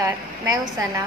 नमस्कार, मैं हूँ सना।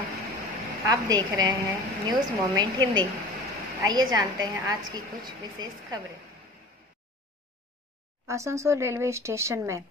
आप देख रहे हैं न्यूज़ मोमेंट हिंदी। आइए जानते हैं आज की कुछ विशेष खबरें। आसनसोल रेलवे स्टेशन में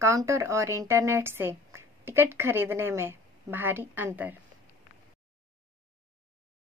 काउंटर और इंटरनेट से टिकट खरीदने में भारी अंतर।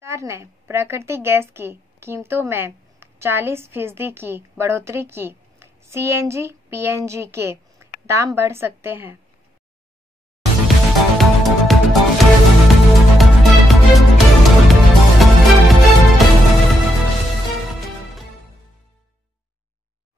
सरकार ने प्राकृतिक गैस की कीमतों में 40% की बढ़ोतरी की। सीएनजी, पीएनजी के दाम बढ़ सकते हैं।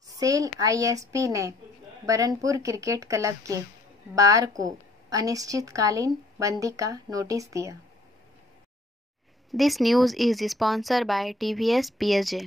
सेल आईएसपी ने बरनपुर क्रिकेट क्लब के बार को अनिश्चितकालीन बंदी का नोटिस दिया। This news is sponsored by TVS PSJ.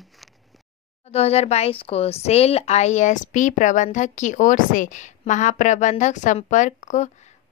2022 को सेल आईएसपी प्रबंधक की ओर से महाप्रबंधक संपर्क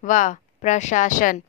व प्रशासन,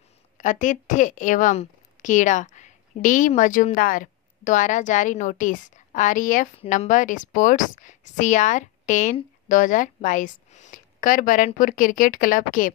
आतिथ्य एवं क्रीड़ा डी मजुमदार द्वारा जारी नोटिस आरईएफ नंबर स्पोर्ट्स CR 10/2022 कर बरनपुर क्रिकेट क्लब के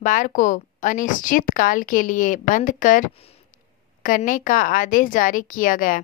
बार को अनिश्चित काल के लिए बंद करने का आदेश जारी किया गया।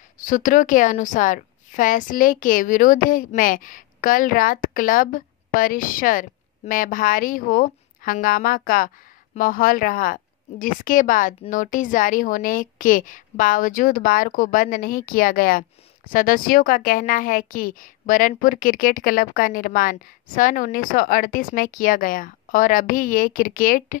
सूत्रों के अनुसार फैसले के विरोध में कल रात क्लब परिसर में भारी हो हंगामा का माहौल रहा, जिसके बाद नोटिस जारी होने के बावजूद बार को बंद नहीं किया गया। सदस्यों का कहना है कि बरनपुर क्रिकेट क्लब का निर्माण सन 1938 में किया गया और अभी ये cricket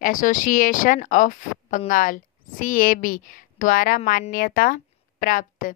association of Bengal CAB द्वारा मान्यता प्राप्त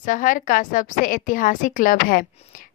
शहर का सबसे ऐतिहासिक क्लब है,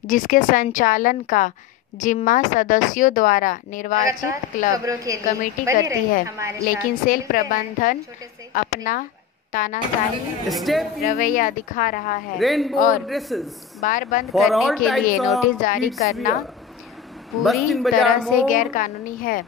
जिसके संचालन का जिम्मा सदस्यों द्वारा निर्वाचित क्लब कमेटी करती है। लेकिन सेल प्रबंधन अपना तानाशाही रवैया दिखा रहा है और बार बंद करने के लिए नोटिस जारी करना पूरी तरह से गैर कानूनी है।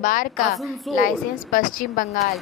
बार का लाइसेंस पश्चिम बंगाल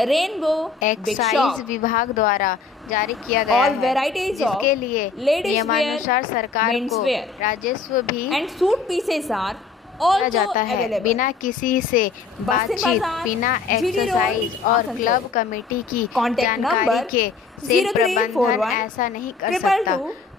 रेनबो एक्साइज विभाग द्वारा जारी किया गया है, जिसके लिए नियमानुसार सरकार को राजस्व भी सूट पीसेस आर जाता है। बिना किसी से बातचीत, बिना एक्सरसाइज और क्लब कमेटी की जानकारी के सेल प्रबंधन ऐसा नहीं कर सकता।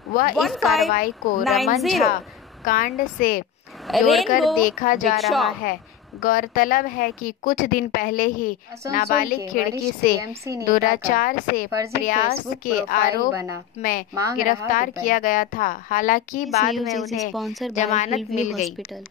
वह इस कार्रवाई को रमन झा कांड से जोड़कर देखा जा रहा है। गौरतलब है कि कुछ दिन पहले ही नाबालिग खिड़की से दुराचार से प्रयास के आरोप में गिरफ्तार किया गया था। हालांकि बाद में उन्हें जमानत मिल गई।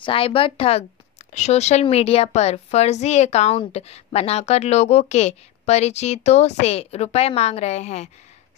साइबर ठग सोशल मीडिया पर फर्जी अकाउंट बनाकर लोगों के परिचितों से रुपए मांग रहे हैं।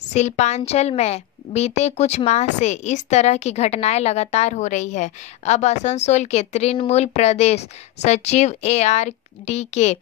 शिल्पांचल में बीते कुछ माह से इस तरह की घटनाएं लगातार हो रही है। अब आसनसोल के तृणमूल प्रदेश सचिव ARD के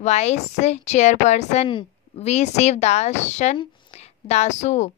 vice chairperson V Sivadasan Dasu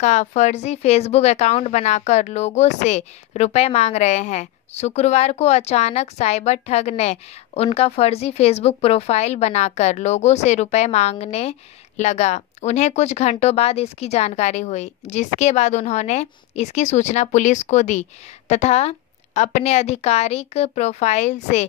का फर्जी फेसबुक अकाउंट बनाकर लोगों से रुपए मांग रहे हैं। शुक्रवार को अचानक साइबर ठग ने उनका फर्जी फेसबुक प्रोफाइल बनाकर लोगों से रुपए मांगने लगा। उन्हें कुछ घंटों बाद इसकी जानकारी हुई, जिसके बाद उन्होंने इसकी सूचना पुलिस को दी तथा अपने आधिकारिक प्रोफाइल से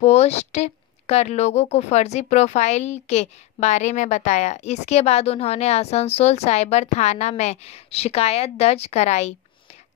पोस्ट कर लोगों को फर्जी प्रोफाइल के बारे में बताया। इसके बाद उन्होंने आसनसोल साइबर थाना में शिकायत दर्ज कराई।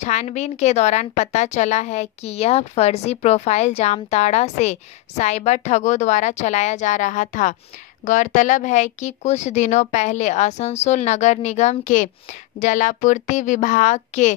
छानबीन के दौरान पता चला है कि यह फर्जी प्रोफाइल जामताड़ा से साइबर ठगों द्वारा चलाया जा रहा था। गौरतलब है कि कुछ दिनों पहले आसनसोल नगर निगम के जलापूर्ति विभाग के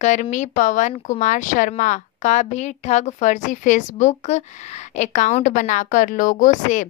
कर्मी पवन कुमार शर्मा का भी ठग फर्जी फेसबुक अकाउंट बनाकर लोगों से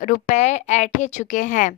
रुपए ऐंठे चुके हैं।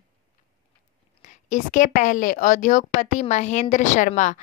इसके पहले उद्योगपति महेंद्र शर्मा,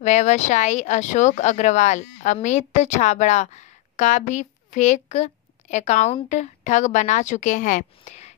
व्यवसायी अशोक अग्रवाल, अमित छाबड़ा का भी फेक अकाउंट ठग बना चुके हैं।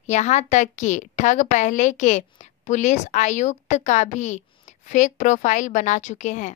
यहां तक कि ठग पहले के पुलिस आयुक्त का भी फेक प्रोफाइल बना चुके हैं।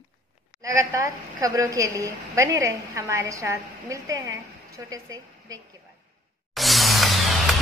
लगातार खबरों के लिए बने रहें हमारे साथ। मिलते हैं छोटे से ब्रेक के बाद।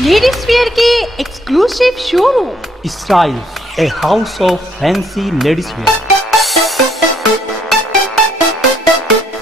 लेडीज वेयर के exclusive showroom style, a house of fancy ladies wear.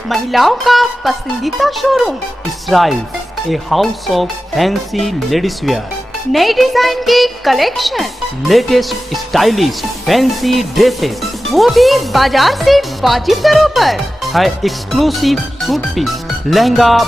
महिलाओं का पसंदीदा showroom Israels, a house of fancy ladies wear. नए डिजाइन के collection, latest stylish fancy dresses वो भी बाजार से वाजिब दरों पर। है exclusive suit piece, lehenga,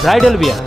bridal wear.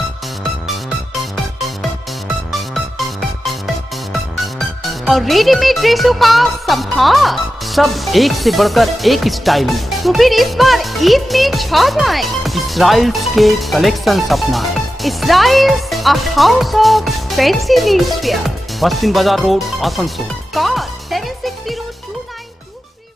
और रेडीमेड ड्रेसों का संभार, सब एक से बढ़कर एक स्टाइल में। तो फिर इस बार ईद में छा जाएं। इसराइल्स के कलेक्शन अपनाएं। Israels, a house of fancy ladies wear. पश्चिम बाजार रोड, आसनसोल। Call 7602923।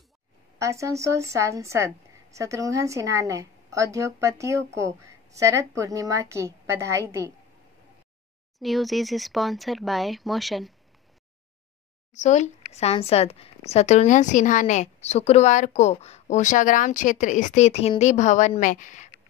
आसनसोल सांसद शत्रुघ्न सिन्हा ने उद्योगपतियों को शरद पूर्णिमा की बधाई दी। News is sponsored by Motion. Asansol सांसद शत्रुघ्न सिन्हा ने शुक्रवार को उषाग्राम क्षेत्र स्थित हिंदी भवन में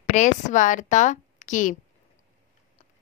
प्रेस वार्ता की।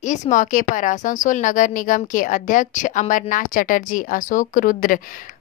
इस मौके पर आसनसोल नगर निगम के अध्यक्ष अमरनाथ चटर्जी, अशोक रुद्र,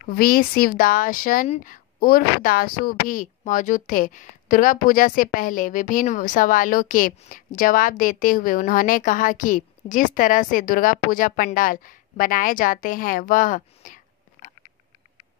वी शिवदासन उर्फ दासू भी मौजूद थे। दुर्गा पूजा से पहले विभिन्न सवालों के जवाब देते हुए उन्होंने कहा कि जिस तरह से दुर्गा पूजा पंडाल बनाए जाते हैं वह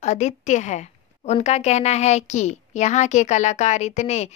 अद्वितीय है। उनका कहना है कि यहाँ के कलाकार इतने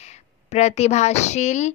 प्रतिभाशील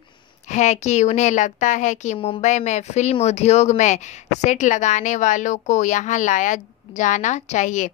है कि उन्हें लगता है कि मुंबई में फिल्म उद्योग में सेट लगाने वालों को यहाँ लाया जाना चाहिए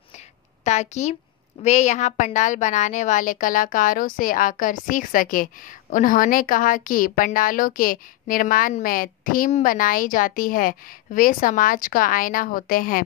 ताकि वे यहाँ पंडाल बनाने वाले कलाकारों से आकर सीख सके। उन्होंने कहा कि पंडालों के निर्माण में थीम बनाई जाती है, वे समाज का आईना होते हैं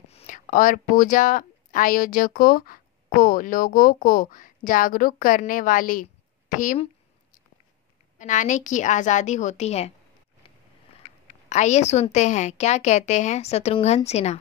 और पूजा आयोजकों को लोगों को जागरूक करने वाली थीम बनाने की आज़ादी होती है। आइए सुनते हैं क्या कहते हैं शत्रुघ्न सिन्हा।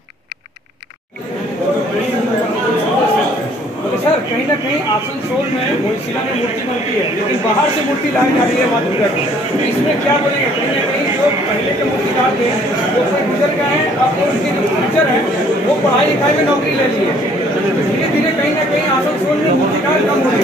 सर, कहीं ना कहीं आसनसोल में मोइशिला में मूर्ति बनती है, लेकिन बाहर से मूर्ति लाई जा रही है माता की। तो इसमें क्या बोलेंगे? कहीं ना कहीं जो पहले के मूर्तिकार थे वो कोई गुजर गए हैं, अब उनके जो टीचर हैं वो पढ़ाई लिखाई में नौकरी ले लिए। धीरे धीरे कहीं ना कहीं आसनसोल में मूर्तिकार कम हो रहे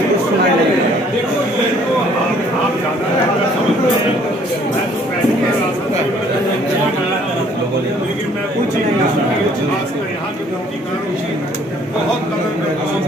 लेकिन मैं कुछ यहाँ के मूर्तिकारों से बहुत कदर करता हूँ,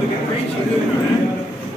लेकिन कई चीज़ें जो है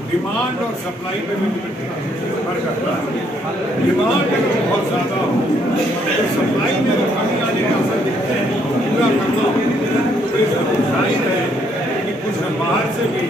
डिमांड और सप्लाई पे भी निर्भर करता है। डिमांड अगर बहुत ज़्यादा हो तो सप्लाई में जो कमी आने का असर दिखते हैं पूरा करना हो तो इसमें जाहिर है कि कुछ बाहर से भी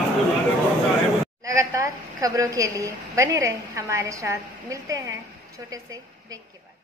आपको लाना पड़ता है। लगातार खबरों के लिए बने रहें हमारे साथ। मिलते हैं छोटे से ब्रेक के बाद।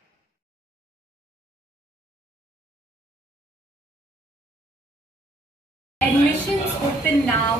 Admissions open now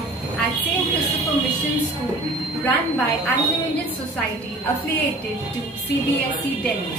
at St. Christopher Mission School, run by Anglo-Indian Society affiliated to CBSE Delhi.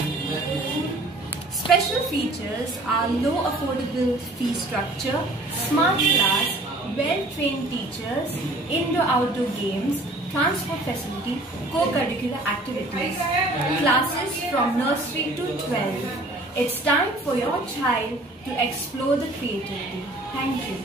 Special features are low affordable fee structure, smart class, well-trained teachers, indoor-outdoor games, transport facility, co-curricular activities, classes from nursery to 12. It's time for your child to explore the creativity. Thank you.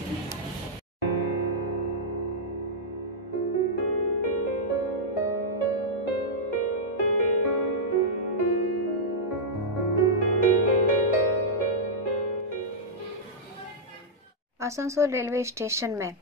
Asansol railway station में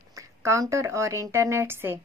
counter और internet से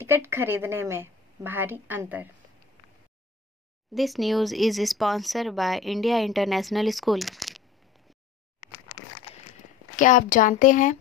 ticket खरीदने में भारी अंतर। This news is sponsored by India international school. क्या आप जानते हैं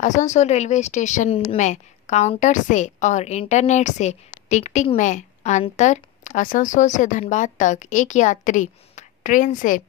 आसनसोल रेलवे स्टेशन में काउंटर से और इंटरनेट से टिकटिंग में अंतर? आसनसोल से धनबाद तक एक यात्री ट्रेन से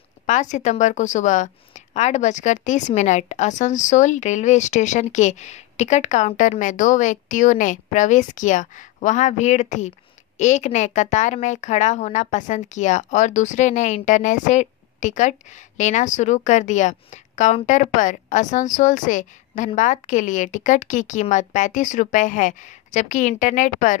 5 सितंबर को सुबह 8:30 आसनसोल रेलवे स्टेशन के टिकट काउंटर में 2 व्यक्तियों ने प्रवेश किया। वहां भीड़ थी। एक ने कतार में खड़ा होना पसंद किया और दूसरे ने इंटरनेट से टिकट लेना शुरू कर दिया। काउंटर पर आसनसोल से धनबाद के लिए टिकट की कीमत 35 रुपये है, जबकि इंटरनेट पर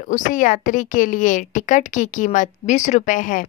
उसी यात्री के लिए टिकट की कीमत 20 रुपये है।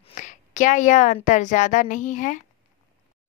क्या यह अंतर ज़्यादा नहीं है?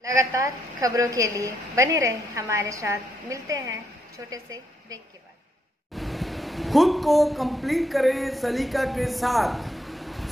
लगातार खबरों के लिए बने रहें हमारे साथ। मिलते हैं छोटे से ब्रेक के बाद। खुद को कंप्लीट करें सलीका के साथ।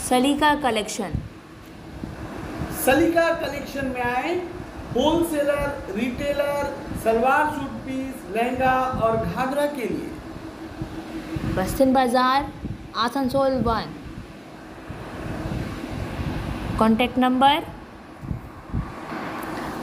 सलीका कलेक्शन। सलीका कलेक्शन में आए wholesaler, retailer, salwar suit piece, lehenga और घाघरा के लिए। बस्तिन बाजार, आसनसोल 1। Contact number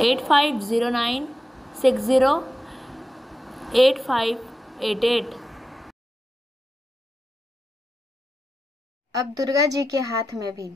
8509608588। अब दुर्गा जी के हाथ में भी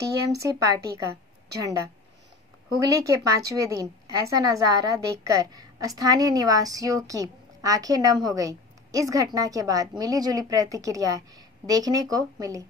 टीएमसी पार्टी का झंडा। हुगली के 5वें दिन ऐसा नज़ारा देखकर स्थानीय निवासियों की आंखें नम हो गई। इस घटना के बाद मिलीजुली प्रतिक्रियाएं देखने को मिली।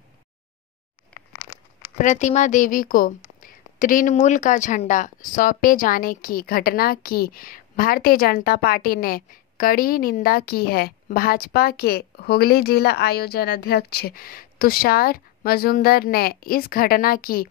प्रतिमा देवी को तृणमूल का झंडा सौंपे जाने की घटना की भारतीय जनता पार्टी ने कड़ी निंदा की है। भाजपा के हुगली जिला आयोजन अध्यक्ष तुषार मजूमदार ने इस घटना की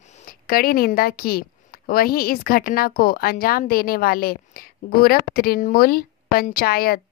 कड़ी निंदा की। वहीं इस घटना को अंजाम देने वाले गुरप तृणमूल पंचायत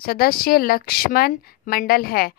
सदस्य लक्ष्मण मंडल है।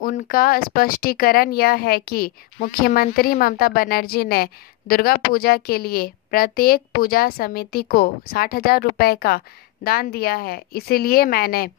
उनका स्पष्टीकरण यह है कि मुख्यमंत्री ममता बनर्जी ने दुर्गा पूजा के लिए प्रत्येक पूजा समिति को 60,000 रुपये का दान दिया है, इसलिए मैंने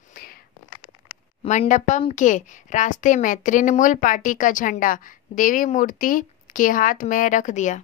मंडपम के रास्ते में तृणमूल पार्टी का झंडा देवी मूर्ति के हाथ में रख दिया।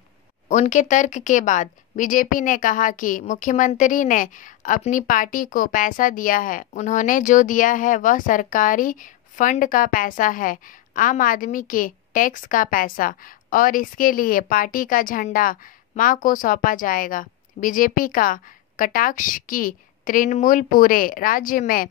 उनके तर्क के बाद बीजेपी ने कहा कि मुख्यमंत्री ने अपनी पार्टी को पैसा दिया है, उन्होंने जो दिया है वह सरकारी फंड का पैसा है, आम आदमी के टैक्स का पैसा, और इसके लिए पार्टी का झंडा मां को सौंपा जाएगा। बीजेपी का कटाक्ष की तृणमूल पूरे राज्य में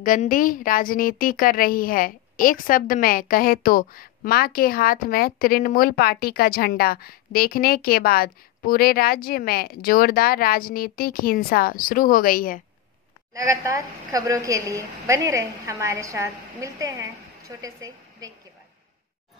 गंदी राजनीति कर रही है। एक शब्द में कहे तो मां के हाथ में तृणमूल पार्टी का झंडा देखने के बाद पूरे राज्य में जोरदार राजनीतिक हिंसा शुरू हो गई है। लगातार खबरों के लिए बने रहें हमारे साथ। मिलते हैं छोटे से ब्रेक के बाद।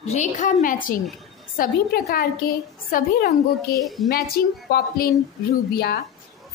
रेखा मैचिंग, सभी प्रकार के सभी रंगों के मैचिंग पॉपलिन, रूबिया,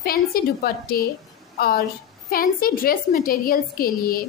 फैंसी दुपट्टे और फैंसी ड्रेस मटेरियल्स के लिए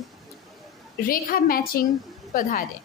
रेखा मैचिंग पधारें।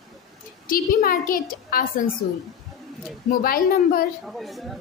TP market Asansol. Mobile number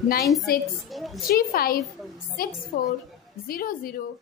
9635640012।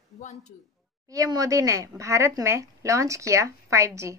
PM Modi ने भारत में लॉन्च किया 5G।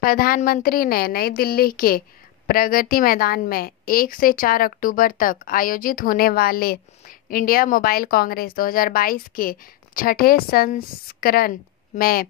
प्रधानमंत्री ने नई दिल्ली के प्रगति मैदान में 1 से 4 अक्टूबर तक आयोजित होने वाले इंडिया मोबाइल कांग्रेस 2022 के 6ठे संस्करण में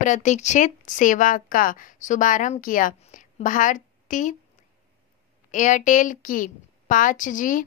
प्रतीक्षित सेवा का शुभारंभ किया। भारती एयरटेल की 5G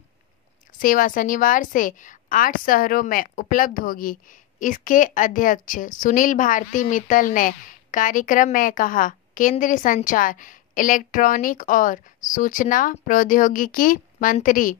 सेवा शनिवार से 8 शहरों में उपलब्ध होगी। इसके अध्यक्ष सुनील भारती मित्तल ने कार्यक्रम में कहा, केंद्रीय संचार, इलेक्ट्रॉनिक और सूचना प्रौद्योगिकी मंत्री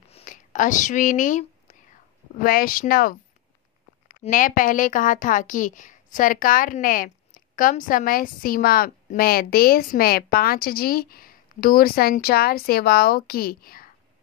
अश्विनी वैष्णव ने पहले कहा था कि सरकार ने कम समय सीमा में देश में 5G दूरसंचार सेवाओं की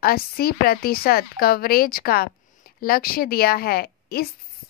80% कवरेज का लक्ष्य दिया है।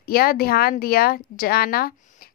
यह ध्यान दिया जाना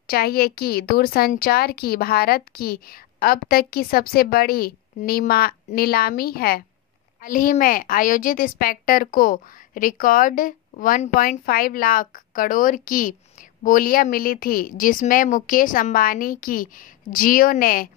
चाहिए कि दूरसंचार की भारत की अब तक की सबसे बड़ी नीलामी है। हाल ही में आयोजित स्पेक्ट्रम को रिकॉर्ड 1.5 लाख करोड़ की बोलियां मिली थी, जिसमें मुकेश अंबानी की जियो ने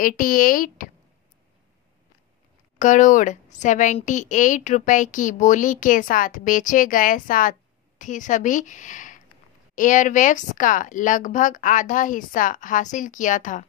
88 करोड़ 78 रुपए की बोली के साथ बेचे गए। साथ ही सभी एयरवेव्स का लगभग आधा हिस्सा हासिल किया था।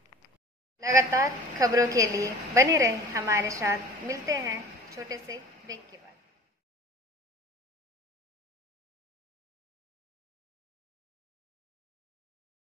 लगातार खबरों के लिए बने रहें हमारे साथ। मिलते हैं छोटे से ब्रेक के बाद।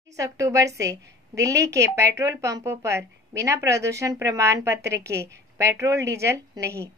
30 अक्टूबर से दिल्ली के पेट्रोल पंपों पर बिना प्रदूषण प्रमाण पत्र के पेट्रोल डीजल नहीं।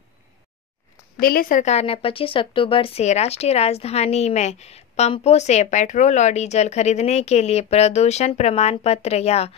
दिल्ली सरकार ने 25 अक्टूबर से राष्ट्रीय राजधानी में पंपों से पेट्रोल और डीजल खरीदने के लिए प्रदूषण प्रमाण पत्र या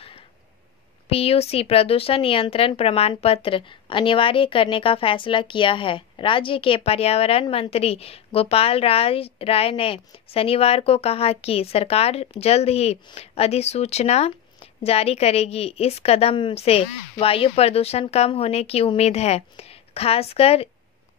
पीयूसी प्रदूषण नियंत्रण प्रमाण पत्र अनिवार्य करने का फैसला किया है। राज्य के पर्यावरण मंत्री गोपाल राय ने शनिवार को कहा कि सरकार जल्द ही अधिसूचना जारी करेगी। इस कदम से वायु प्रदूषण कम होने की उम्मीद है, खासकर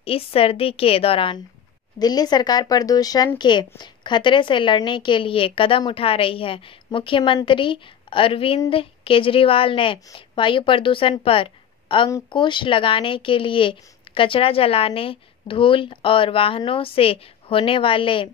इस सर्दी के दौरान। दिल्ली सरकार प्रदूषण के खतरे से लड़ने के लिए कदम उठा रही है। मुख्यमंत्री अरविंद केजरीवाल ने वायु प्रदूषण पर अंकुश लगाने के लिए कचरा जलाने, धूल और वाहनों से होने वाले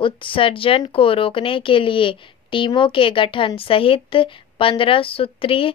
उत्सर्जन को रोकने के लिए टीमों के गठन सहित 15 सूत्रीय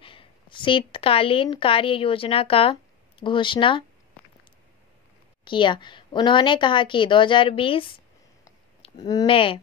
शीतकालीन कार्य योजना का घोषणा किया। उन्होंने कहा कि 2020 में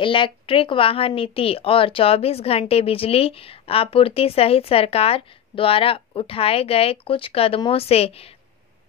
इलेक्ट्रिक वाहन नीति और 24 घंटे बिजली आपूर्ति सहित सरकार द्वारा उठाए गए कुछ कदमों से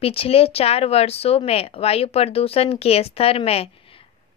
पिछले 4 वर्षों में वायु प्रदूषण के स्तर में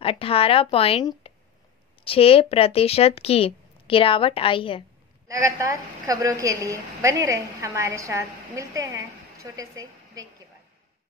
18.6% की गिरावट आई है। लगातार खबरों के लिए बने रहें हमारे साथ। मिलते हैं छोटे से ब्रेक के बाद।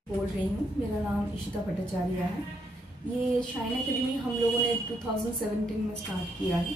बोल रही हूँ, मेरा नाम इशिता भट्टाचार्य है। ये शाइन एकेडमी हम लोगों ने 2017 में स्टार्ट किया है।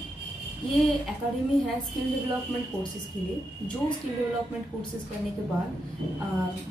ये एकेडमी है स्किल डेवलपमेंट कोर्सेज़ के लिए, जो स्किल डेवलपमेंट कोर्सेज़ करने के बाद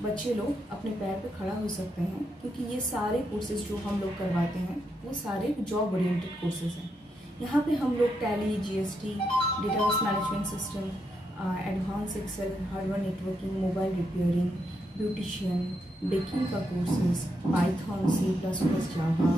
बच्चे लोग अपने पैर पे खड़ा हो सकते हैं, क्योंकि ये सारे कोर्सेज़ जो हम लोग करवाते हैं वो सारे जॉब ओरिएंटेड कोर्सेज़ हैं। यहाँ पे हम लोग Tally, GST, database management system, advance Excel, hardware networking, mobile repairing, beautician, baking का courses, Python, C++, Java,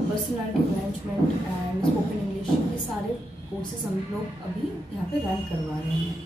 personality management and spoken English, ये सारे कोर्सेज हम लोग अभी यहाँ पे रन करवा रहे हैं।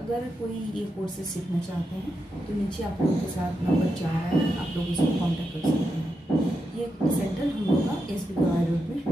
अगर कोई ये कोर्सेज सीखना चाहते हैं तो नीचे आप लोगों के साथ नंबर जा रहा है, आप लोग इसको कॉन्टेक्ट कर सकते हैं। ये सेंटर हम लोग का SB कवाई रोड में है।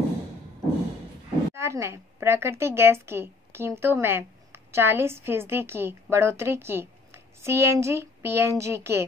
सरकार ने प्राकृतिक गैस की कीमतों में 40% की बढ़ोतरी की। CNG, PNG के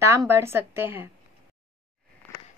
दाम बढ़ सकते हैं।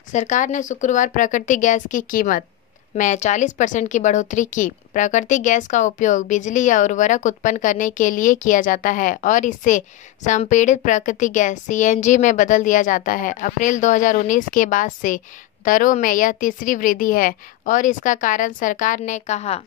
सरकार ने शुक्रवार प्राकृतिक गैस की कीमत में 40% की बढ़ोतरी की। प्राकृतिक गैस का उपयोग बिजली या उर्वरक उत्पन्न करने के लिए किया जाता है और इससे संपीड़ित प्राकृतिक गैस CNG में बदल दिया जाता है। अप्रैल 2019 के बाद से दरों में यह तीसरी वृद्धि है और इसका कारण सरकार ने कहा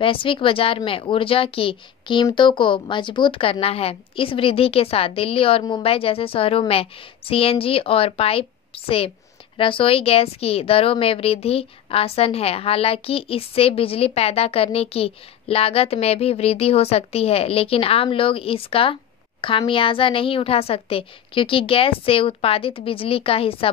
वैश्विक बाजार में ऊर्जा की कीमतों को मजबूत करना है। इस वृद्धि के साथ दिल्ली और मुंबई जैसे शहरों में CNG और पाइप से रसोई गैस की दरों में वृद्धि आसन है। हालांकि इससे बिजली पैदा करने की लागत में भी वृद्धि हो सकती है, लेकिन आम लोग इसका खामियाजा नहीं उठा सकते क्योंकि गैस से उत्पादित बिजली का हिस्सा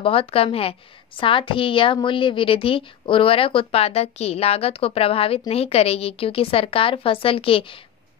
बहुत कम है। साथ ही यह मूल्य वृद्धि उर्वरक उत्पादक की लागत को प्रभावित नहीं करेगी क्योंकि सरकार फसल के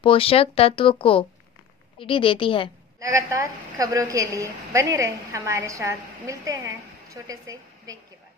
पोषक तत्व को सब्सिडी देती है। लगातार खबरों के लिए बने रहें हमारे साथ। मिलते हैं छोटे से ब्रेक के बाद।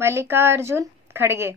मल्लिकार्जुन खड़गे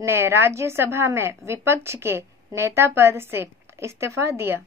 ने राज्यसभा में विपक्ष के नेता पद से इस्तीफा दिया।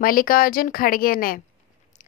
मल्लिकार्जुन खड़गे ने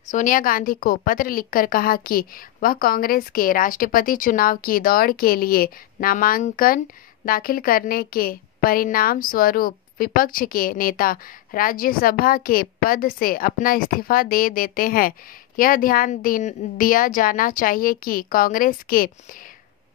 सोनिया गांधी को पत्र लिखकर कहा कि वह कांग्रेस के राष्ट्रपति चुनाव की दौड़ के लिए नामांकन दाखिल करने के परिणाम स्वरूप विपक्ष के नेता राज्यसभा के पद से अपना इस्तीफा दे देते हैं। यह ध्यान दिया जाना चाहिए कि कांग्रेस के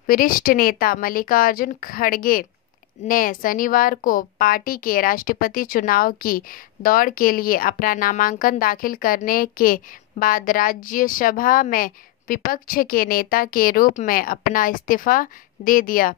वरिष्ठ नेता मल्लिकार्जुन खड़गे ने शनिवार को पार्टी के राष्ट्रपति चुनाव की दौड़ के लिए अपना नामांकन दाखिल करने के बाद राज्यसभा में विपक्ष के नेता के रूप में अपना इस्तीफा दे दिया।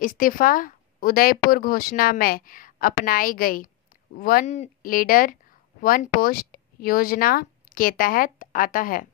इस्तीफा उदयपुर घोषणा में अपनाई गई वन लीडर वन पोस्ट योजना के तहत आता है।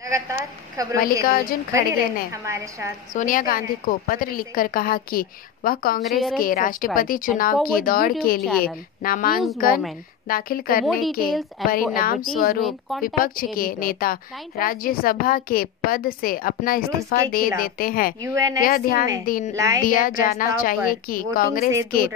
लगातार खबरों मल्लिकार्जुन खड़गे ने हमारे साथ सोनिया गांधी को पत्र लिखकर कहा कि वह कांग्रेस के राष्ट्रपति चुनाव की दौड़ के लिए नामांकन दाखिल करने के परिणाम स्वरूप विपक्ष के नेता राज्यसभा के पद से अपना इस्तीफा दे देते हैं। यह ध्यान दिया जाना चाहिए कि कांग्रेस के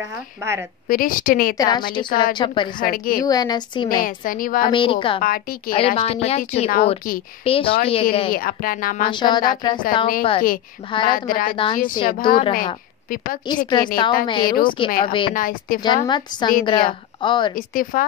वरिष्ठ नेता मल्लिकार्जुन खड़गे UNSC ने शनिवार अमेरिका पार्टी के राष्ट्रपति चुनाव की दौड़ के लिए अपना नामांकन दाखिल करने के बाद राज्यसभा में विपक्ष के नेता के रूप में अपना इस्तीफा जनमत संग्रह और इस्तीफा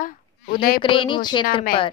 उदयपुर क्षेत्र में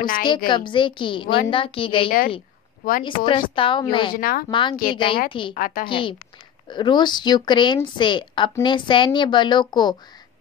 उसके कब्जे की निंदा की गई थी। इस प्रस्ताव में योजना मांग की गई थी कि रूस यूक्रेन से अपने सैन्य बलों को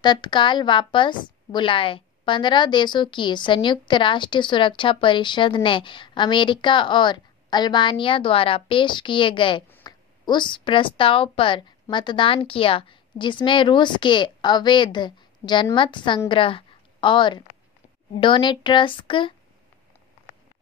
तत्काल वापस बुलाए। 15 देशों की संयुक्त राष्ट्र सुरक्षा परिषद ने अमेरिका और अल्बानिया द्वारा पेश किए गए उस प्रस्ताव पर मतदान किया जिसमें रूस के अवैध जनमत संग्रह और डोनेट्स्क,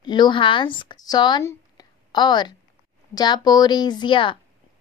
लुहांस्क, सोन और जापोरिजिया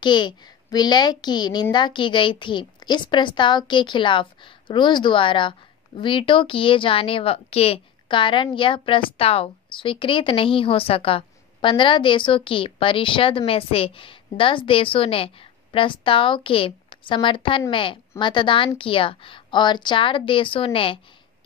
के विलय की निंदा की गई थी। इस प्रस्ताव के खिलाफ रूस द्वारा वीटो किए जाने के कारण यह प्रस्ताव स्वीकृत नहीं हो सका। 15 देशों की परिषद में से 10 देशों ने प्रस्ताव के समर्थन में मतदान किया और 4 देशों ने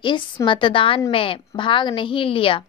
इस मतदान में भाग नहीं लिया।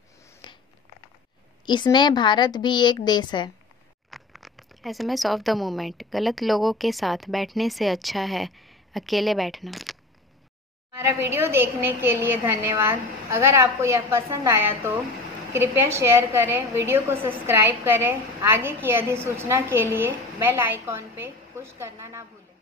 इसमें भारत भी एक देश है। SMS ऑफ द मोमेंट: गलत लोगों के साथ बैठने से अच्छा है अकेले बैठना। हमारा वीडियो देखने के लिए धन्यवाद। अगर आपको यह पसंद आया तो कृपया शेयर करें, वीडियो को सब्सक्राइब करें। आगे की अधिसूचना के लिए बेल आइकॉन पे पुश करना ना भूलें।